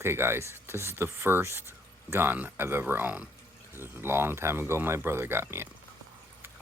Okay guys, this is the first gun I've ever owned. This is a long time ago my brother got me it.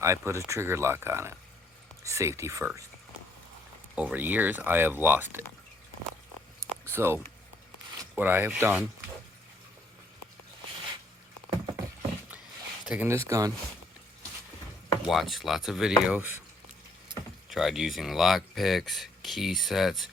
I put a trigger lock on it. Safety first. Over the years I have lost it. So what I have done is taken this gun, watched lots of videos, tried using lock picks, key sets,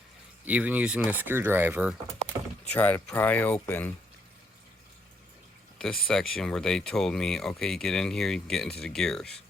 even using a screwdriver to try to pry open this section where they told me, okay, you get in here, you can get into the gears.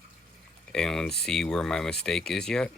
Anyone see where my mistake is yet?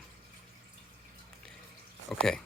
Okay,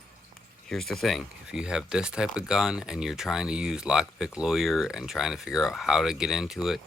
here's the thing. If you have this type of gun and you're trying to use Lockpick Lawyer and trying to figure out how to get into it,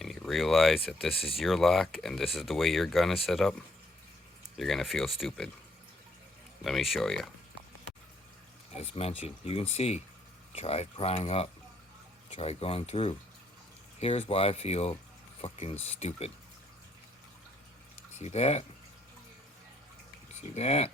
and you realize that this is your lock and this is the way your gun is set up, you're gonna feel stupid. Let me show you. As mentioned, you can see, try prying up, try going through. Here's why I feel fucking stupid. See that? See that?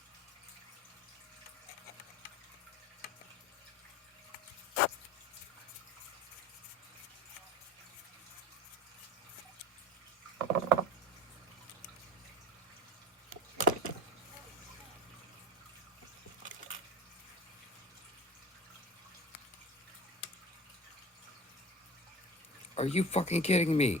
Are you fucking kidding me?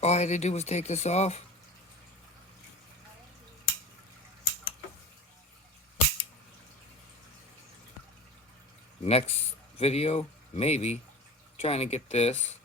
All I had to do was take this off? Next video, maybe, trying to get this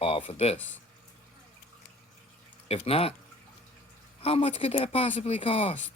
off of this. If not, how much could that possibly cost?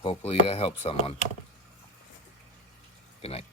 Hopefully that helps someone. Good night.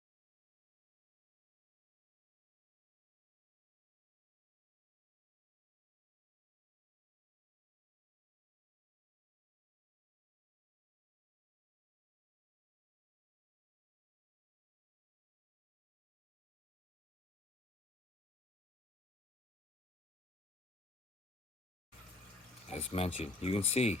As mentioned, you can see,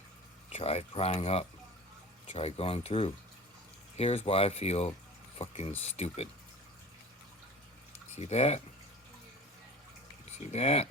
try prying up, try going through. Here's why I feel fucking stupid. See that? See that?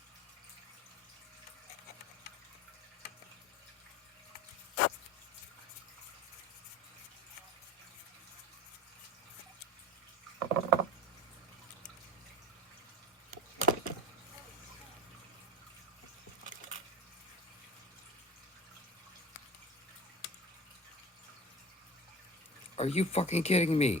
Are you fucking kidding me?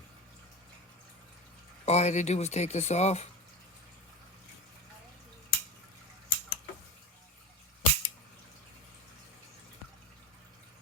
All I had to do was take this off?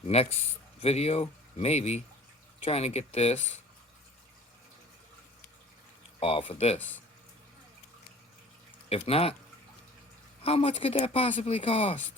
Next video, maybe, trying to get this off of this. If not, how much could that possibly cost?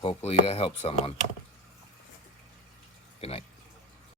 Hopefully that helps someone. Good night.